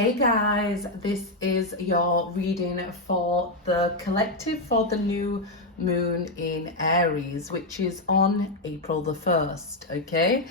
Hey guys, this is your reading for the collective for the new moon in Aries, which is on April the 1st, okay?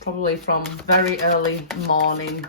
Probably from very early morning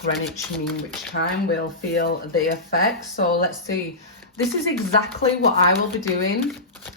Greenwich Mean Wich time we'll feel the effects. So let's see. This is exactly what I will be doing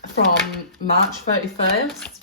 from March 31st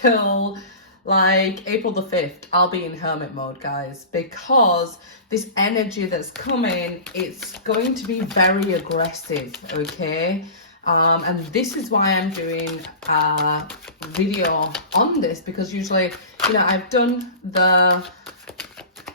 till like April the 5th. I'll be in hermit mode, guys, because this energy that's coming, it's going to be very aggressive, okay? And this is why I'm doing a video on this, because usually, you know, I've done the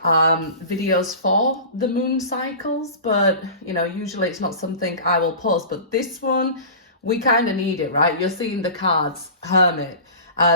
videos for the moon cycles, but you know, usually it's not something I will post. But this one, we kind of need it, right? You're seeing the cards, Hermit,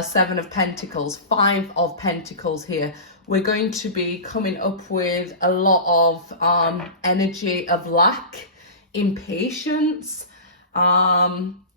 Seven of Pentacles, Five of Pentacles here. We're going to be coming up with a lot of energy of lack, impatience,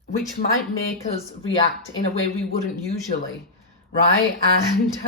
which might make us react in a way we wouldn't usually, right? And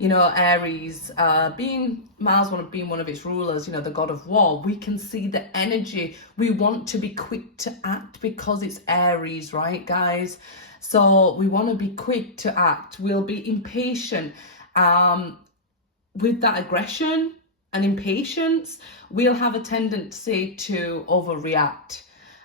you know, Aries, being Mars, being one of its rulers, you know, the god of war, we can see the energy. We want to be quick to act because it's Aries, right, guys? So we want to be quick to act. We'll be impatient. With that aggression and impatience, we'll have a tendency to overreact.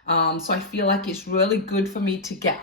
So I feel like it's really good for me to get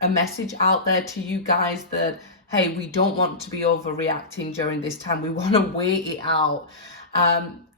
a message out there to you guys that, hey, we don't want to be overreacting during this time. We want to wait it out.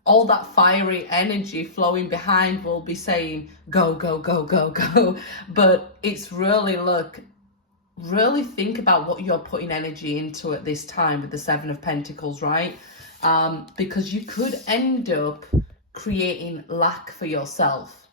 All that fiery energy flowing behind will be saying, go, go, go, go, go. But it's really, look, really think about what you're putting energy into at this time with the Seven of Pentacles, right? Because you could end up creating lack for yourself.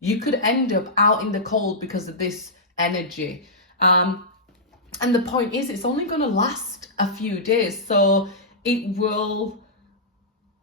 You could end up out in the cold because of this energy. And the point is, it's only going to last a few days. So it will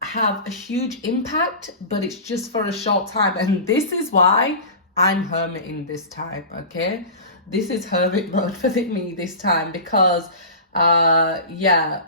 have a huge impact, but it's just for a short time. And this is why I'm hermiting this time, okay? This is hermit mode for me this time because, yeah,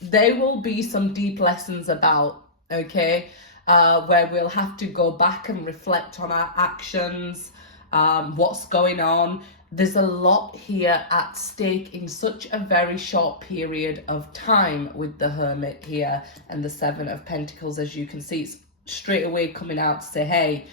there will be some deep lessons about, okay? Where we'll have to go back and reflect on our actions, what's going on. There's a lot here at stake in such a very short period of time with the Hermit here and the Seven of Pentacles. As you can see, it's straight away coming out to say, hey,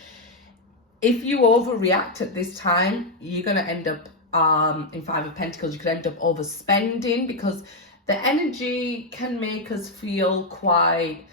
if you overreact at this time, you're going to end up, in Five of Pentacles, you could end up overspending because the energy can make us feel quite,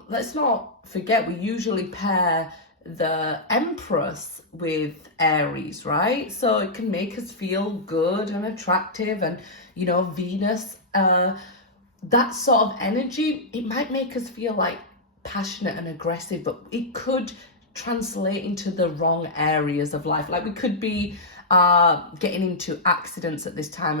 let's not forget, we usually pair the Empress with Aries, right? So it can make us feel good and attractive, and you know, Venus, that sort of energy, it might make us feel like passionate and aggressive, but it could translate into the wrong areas of life. Like we could be getting into accidents at this time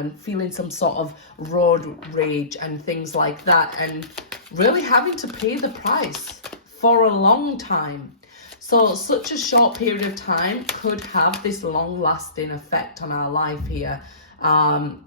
and feeling some sort of road rage and things like that, and really having to pay the price for a long time. So such a short period of time could have this long-lasting effect on our life here.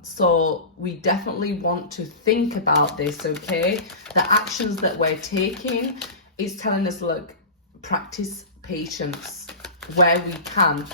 So we definitely want to think about this, okay? The actions that we're taking is telling us, look, practice patience where we can.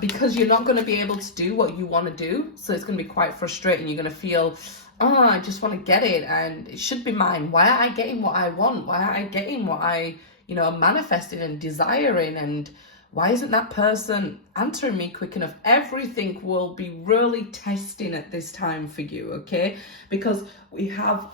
Because you're not going to be able to do what you want to do. So it's going to be quite frustrating. You're going to feel, oh, I just want to get it and it should be mine. Why aren't I getting what I want? Why aren't I getting what I, you know, manifesting and desiring? And why isn't that person answering me quick enough? Everything will be really testing at this time for you, okay? Because we have,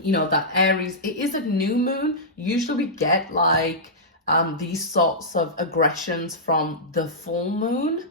you know, that Aries, it is a new moon. Usually we get like these sorts of aggressions from the full moon.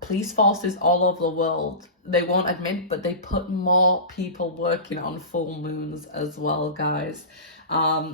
Police forces all over the world, they won't admit, but they put more people working on full moons as well, guys.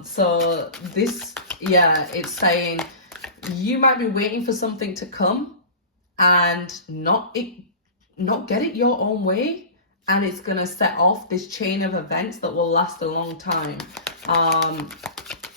So this, yeah, it's saying you might be waiting for something to come and not get it your own way, and it's gonna set off this chain of events that will last a long time.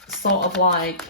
Sort of like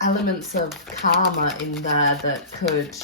elements of karma in there that could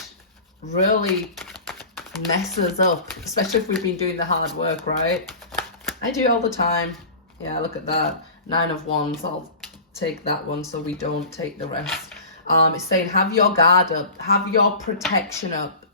really mess us up, especially if we've been doing the hard work, right? I do it all the time. Yeah, look at that. 9 of Wands. I'll take that one so we don't take the rest. It's saying have your guard up, have your protection up,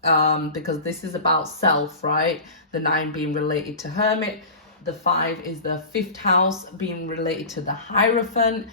because this is about self, right? The 9 being related to Hermit. The 5 is the 5th house being related to the Hierophant.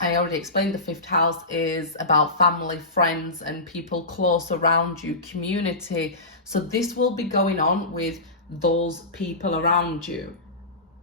I already explained the 5th house is about family, friends, and people close around you, community. So this will be going on with those people around you.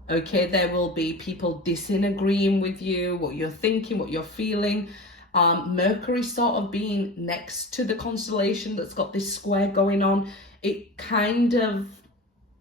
Okay, there will be people disagreeing with you, what you're thinking, what you're feeling. Mercury sort of being next to the constellation that's got this square going on. It kind of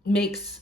makes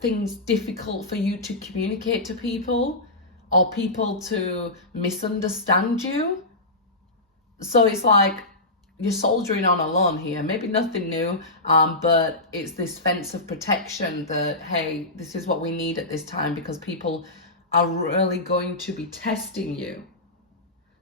things difficult for you to communicate to people, or people to misunderstand you. So it's like you're soldiering on alone here. Maybe nothing new, but it's this fence of protection that, hey, this is what we need at this time, because people are really going to be testing you.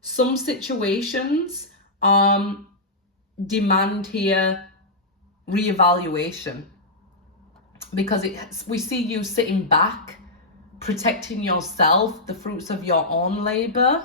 Some situations demand here reevaluation, because we see you sitting back, protecting yourself, the fruits of your own labor,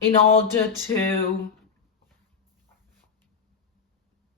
in order to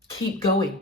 keep going.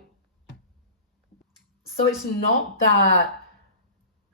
So it's not that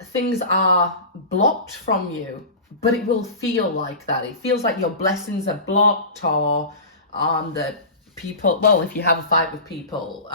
things are blocked from you, but it will feel like that. It feels like your blessings are blocked, or that people, well, if you have a fight with people,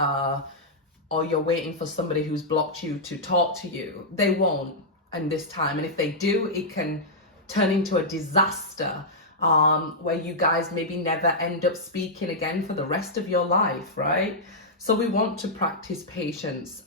or you're waiting for somebody who's blocked you to talk to you, they won't in this time. And if they do, it can turn into a disaster, where you guys maybe never end up speaking again for the rest of your life, right? So we want to practice patience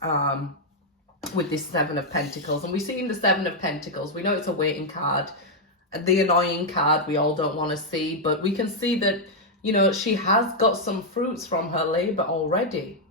with this 7 of Pentacles. And we see in the 7 of Pentacles, we know it's a waiting card, the annoying card we all don't want to see, but we can see that, you know, she has got some fruits from her labor already.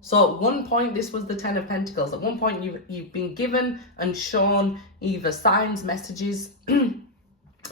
So at one point, this was the 10 of Pentacles. At one point, you've been given and shown either signs, messages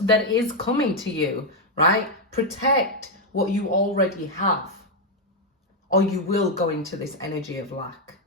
that is coming to you, right? Protect what you already have, or you will go into this energy of lack.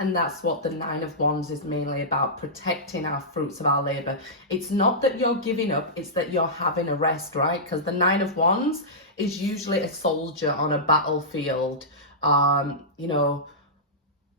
And that's what the 9 of Wands is mainly about, protecting our fruits of our labor. It's not that you're giving up, it's that you're having a rest, right? Because the 9 of Wands is usually a soldier on a battlefield, you know,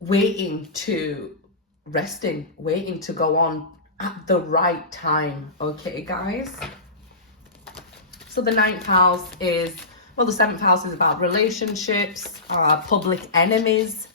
waiting to go on at the right time. Okay, guys? So the 9th house is, well, the 7th house is about relationships, public enemies.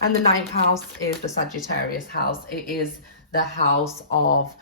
And the 9th house is the Sagittarius house. It is the house of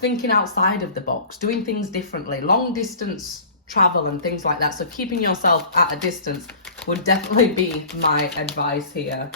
thinking outside of the box, doing things differently, long distance travel and things like that. So keeping yourself at a distance would definitely be my advice here.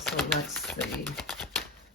So let's see.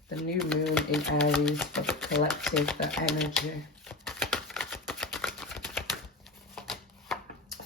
The new moon in Aries for the collective, the energy.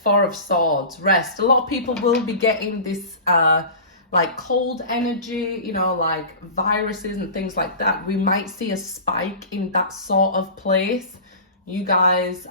4 of Swords, rest. A lot of people will be getting this like cold energy, you know, like viruses and things like that. We might see a spike in that sort of place. You guys,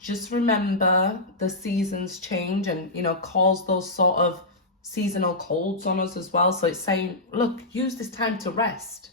just remember the seasons change and, you know, cause those sort of seasonal colds on us as well. So it's saying, look, use this time to rest.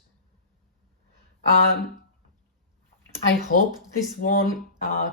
I hope this won't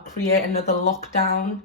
create another lockdown,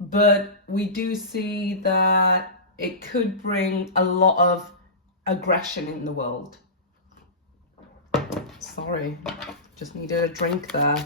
but we do see that it could bring a lot of aggression in the world. Sorry, just needed a drink there.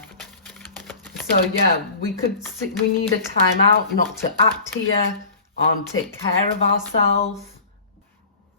So yeah, we need a timeout, not to act here, take care of ourselves.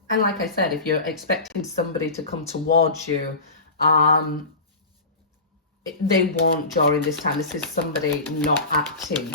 And like I said, if you're expecting somebody to come towards you, they won't during this time. This is somebody not acting.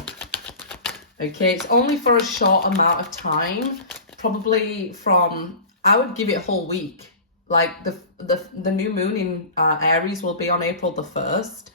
Okay, it's only for a short amount of time, probably from, I would give it a whole week. Like the new moon in Aries will be on April the 1st,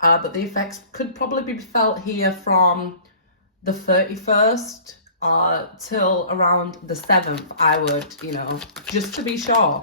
but the effects could probably be felt here from the 31st till around the 7th. I would, you know, just to be sure,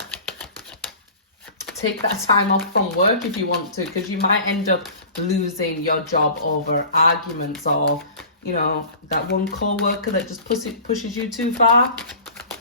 take that time off from work if you want to, because you might end up losing your job over arguments, or, you know, that one co-worker that just pushes you too far.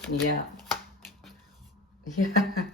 Yeah. Yeah.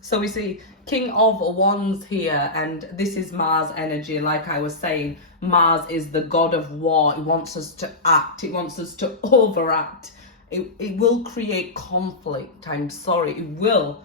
So we see King of Wands here, and this is Mars energy. Like I was saying, Mars is the god of war. It wants us to act. It wants us to overact. It will create conflict. I'm sorry, it will.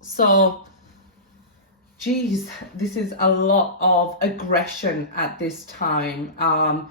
So, geez, this is a lot of aggression at this time.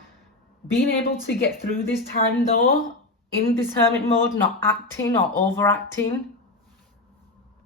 Being able to get through this time, though, in this hermit mode, not acting or overacting,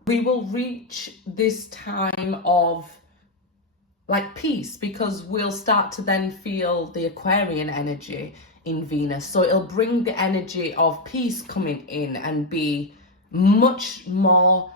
we will reach this time of like peace, because we'll start to then feel the Aquarian energy in Venus. So it'll bring the energy of peace coming in and be much more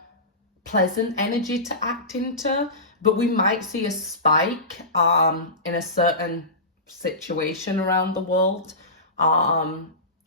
pleasant energy to act into. But we might see a spike in a certain situation around the world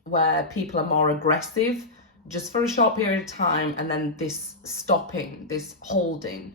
where people are more aggressive just for a short period of time, and then this stopping, this holding,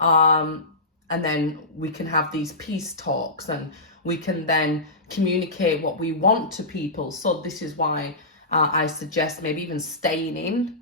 and then we can have these peace talks, and we can then communicate what we want to people. So this is why I suggest maybe even staying in,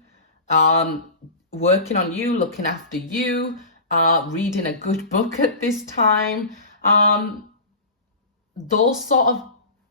working on you, looking after you, reading a good book at this time. Those sort of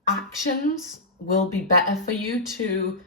actions will be better for you to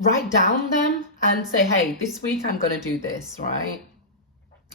write down them and say, hey, this week I'm going to do this, right?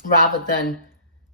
Rather than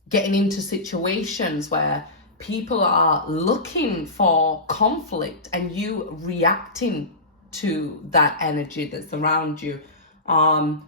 getting into situations where people are looking for conflict and you reacting to that energy that's around you. I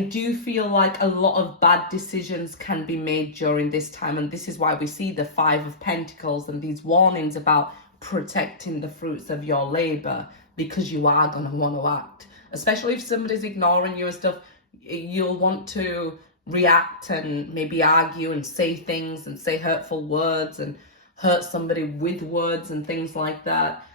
do feel like a lot of bad decisions can be made during this time, and this is why we see the 5 of Pentacles and these warnings about protecting the fruits of your labor, because you are going to want to act, especially if somebody's ignoring you and stuff. You'll want to react and maybe argue and say things and say hurtful words and hurt somebody with words and things like that,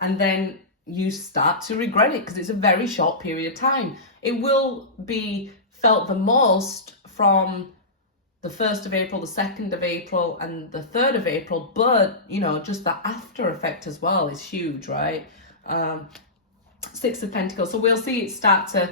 and then you start to regret it because it's a very short period of time. It will be felt the most from the 1st of April, the 2nd of April, and the 3rd of April, but, you know, just the after effect as well is huge, right? 6 of Pentacles. So we'll see it start to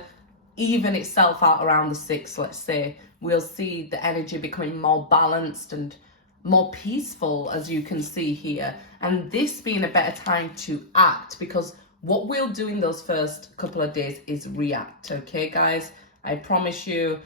even itself out around the 6th, let's say. We'll see the energy becoming more balanced and more peaceful, as you can see here. And this being a better time to act, because what we'll do in those first couple of days is react, okay, guys? I promise you,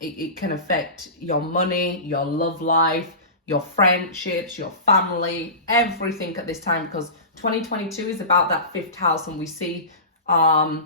it can affect your money, your love life, your friendships, your family, everything at this time, because 2022 is about that 5th house, and we see a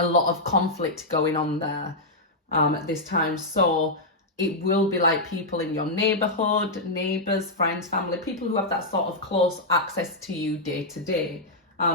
lot of conflict going on there at this time. So it will be like people in your neighborhood, neighbors, friends, family, people who have that sort of close access to you day to day.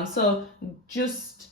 So just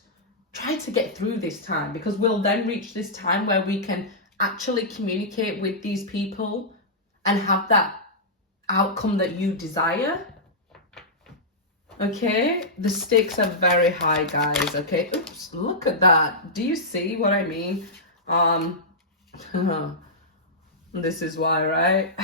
try to get through this time, because we'll then reach this time where we can actually communicate with these people and have that outcome that you desire. Okay, the stakes are very high, guys. Okay, oops, look at that. Do you see what I mean? This is why, right?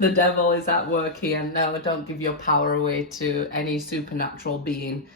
The devil is at work here. No, don't give your power away to any supernatural being.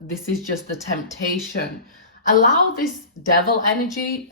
This is just the temptation. Allow this devil energy,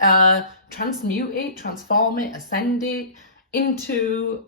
transmute it, transform it, ascend it into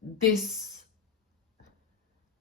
this,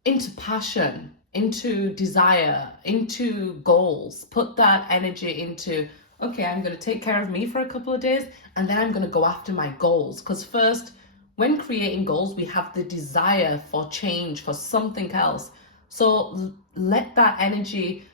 into passion, into desire, into goals. Put that energy into, okay, I'm going to take care of me for a couple of days, and then I'm going to go after my goals. Because first, when creating goals, we have the desire for change, for something else. So let that energy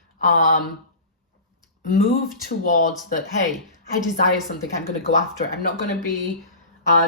move towards that, hey, I desire something, I'm going to go after it. I'm not going to be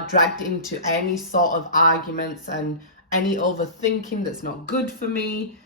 dragged into any sort of arguments and any overthinking that's not good for me.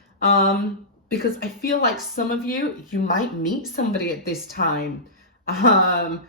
Because I feel like some of you might meet somebody at this time. But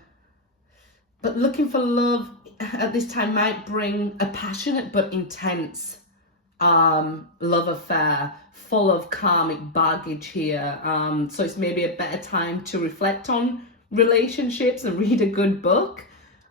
looking for love at this time might bring a passionate but intense love affair, full of karmic baggage here. So it's maybe a better time to reflect on relationships and read a good book,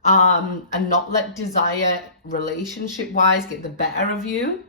and not let desire relationship wise get the better of you.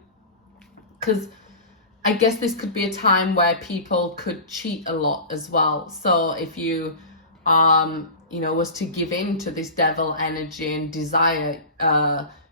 Because I guess this could be a time where people could cheat a lot as well. So if you, was to give in to this devil energy and desire,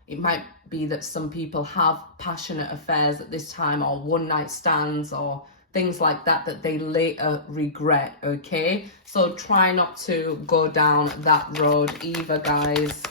it might be that some people have passionate affairs at this time, or one night stands, or things like that they later regret, okay? So try not to go down that road either, guys.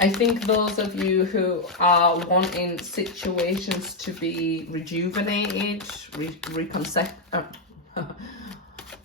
I think those of you who are wanting situations to be rejuvenated,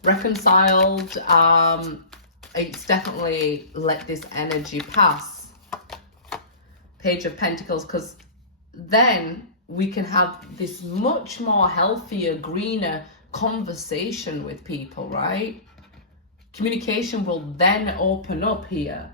reconciled, it's definitely let this energy pass. Page of Pentacles, because then we can have this much more healthier, greener conversation with people, right? Communication will then open up here.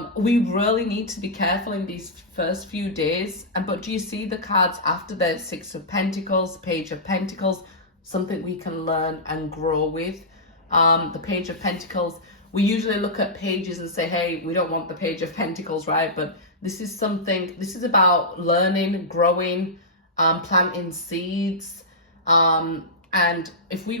We really need to be careful in these first few days. But do you see the cards after the Six of Pentacles, Page of Pentacles? Something we can learn and grow with. The Page of Pentacles, we usually look at pages and say, hey, we don't want the Page of Pentacles, right? But this is about learning, growing, planting seeds. And if we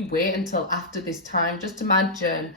wait until after this time, just imagine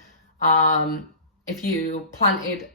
if you planted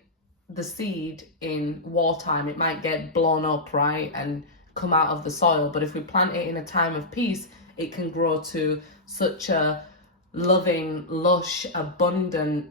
the seed in wartime, it might get blown up, right, and come out of the soil. But if we plant it in a time of peace, it can grow to such a loving, lush, abundant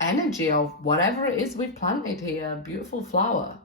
energy of whatever it is we've planted here. Beautiful flower.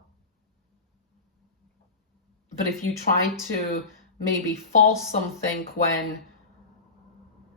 But if you try to maybe force something when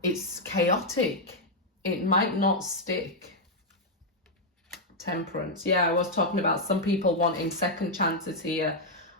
it's chaotic, it might not stick. Temperance. Yeah, I was talking about some people wanting second chances here.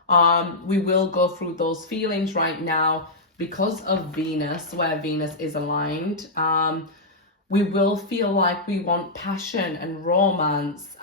We will go through those feelings right now because of Venus, where Venus is aligned. We will feel like we want passion and romance,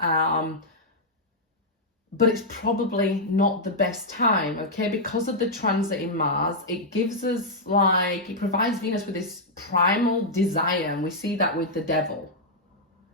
but it's probably not the best time, okay? Because of the transit in Mars, it gives us it provides Venus with this primal desire, and we see that with the devil.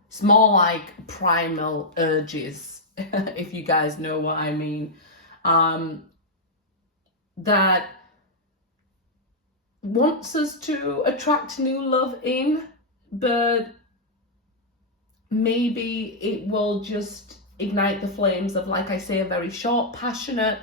It's more like primal urges, if you guys know what I mean. That wants us to attract new love in, but maybe it will just ignite the flames of, like I say, a very short, passionate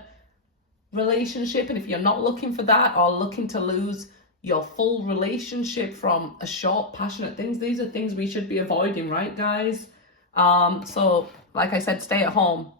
relationship. And if you're not looking for that, or looking to lose your full relationship from a short, passionate things, these are things we should be avoiding, right, guys? So like I said, stay at home,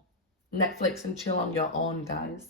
Netflix and chill on your own, guys.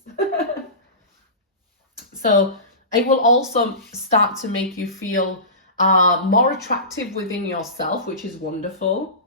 So it will also start to make you feel more attractive within yourself, which is wonderful.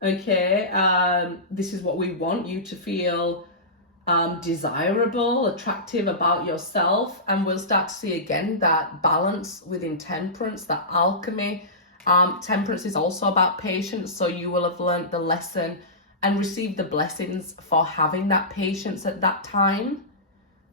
Okay, this is what we want you to feel, desirable, attractive about yourself. And we'll start to see again that balance within temperance, that alchemy. Temperance is also about patience, so you will have learned the lesson and received the blessings for having that patience at that time.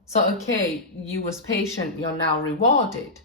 So okay, you was patient, you're now rewarded.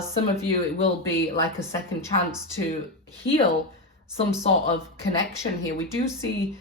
Some of you, it will be like a second chance to heal some sort of connection here. We do see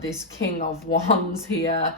this King of Wands here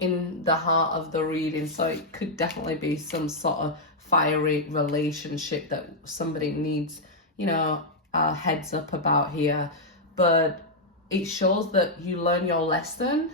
in the heart of the reading, so it could definitely be some sort of fiery relationship that somebody needs, a heads up about here. But it shows that you learn your lesson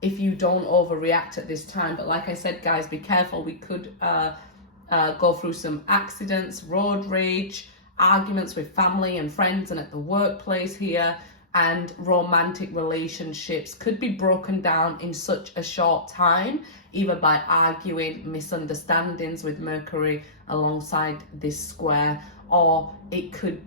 if you don't overreact at this time. But like I said, guys, be careful. We could go through some accidents, road rage, arguments with family and friends and at the workplace here, and romantic relationships could be broken down in such a short time, either by arguing, misunderstandings with Mercury alongside this square, or it could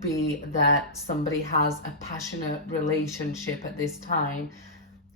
be that somebody has a passionate relationship at this time.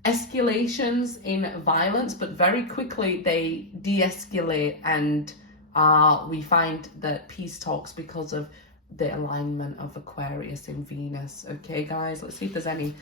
Escalations in violence, but very quickly they de-escalate, and we find that peace talks because of the alignment of Aquarius in Venus. Okay, guys, let's see if there's any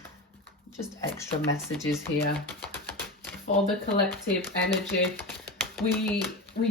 just extra messages here for the collective energy. We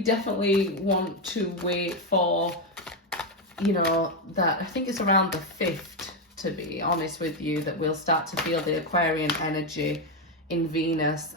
definitely want to wait for, you know, that I think it's around the 5th, to be honest with you, that we'll start to feel the Aquarian energy in Venus.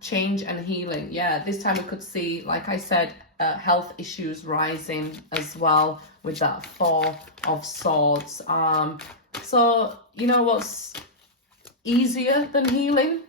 Change and healing. Yeah, this time we could see, like I said, health issues rising as well with that 4 of Swords. So, you know what's easier than healing?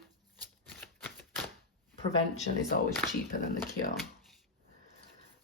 Prevention is always cheaper than the cure.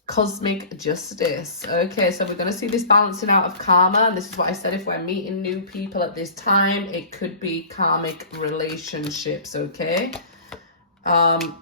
Cosmic justice. Okay, so we're going to see this balancing out of karma. And this is what I said, if we're meeting new people at this time, it could be karmic relationships, okay?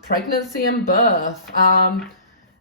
Pregnancy and birth.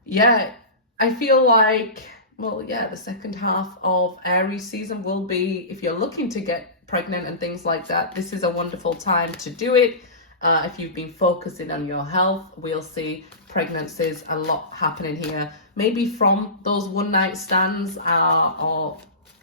Yeah, I feel like, well, yeah, the second half of Aries season will be, if you're looking to get pregnant and things like that, this is a wonderful time to do it. If you've been focusing on your health, we'll see pregnancies, a lot happening here. Maybe from those one-night stands or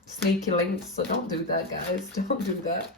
sneaky links. So don't do that, guys. Don't do that.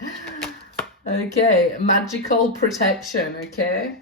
Okay, magical protection, okay?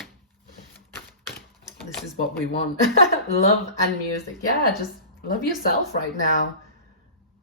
This is what we want. Love and music. Yeah, just love yourself right now.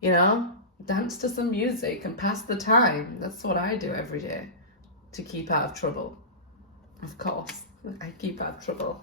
You know, dance to some music and pass the time. That's what I do every day to keep out of trouble. Of course, I keep out of trouble.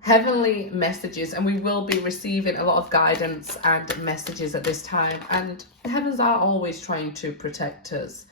Heavenly messages, and we will be receiving a lot of guidance and messages at this time, and heavens are always trying to protect us.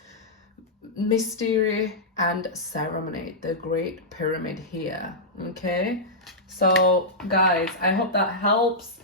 Mystery and ceremony, the Great Pyramid here. Okay, so guys, I hope that helps.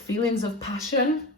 Feelings of passion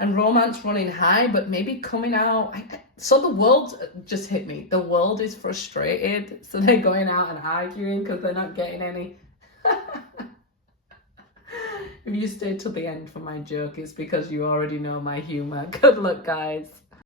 and romance running high, but maybe coming out. So the world just hit me. The world is frustrated, so they're going out and arguing because they're not getting any. If you stayed till the end for my joke, it's because you already know my humor. Good luck, guys.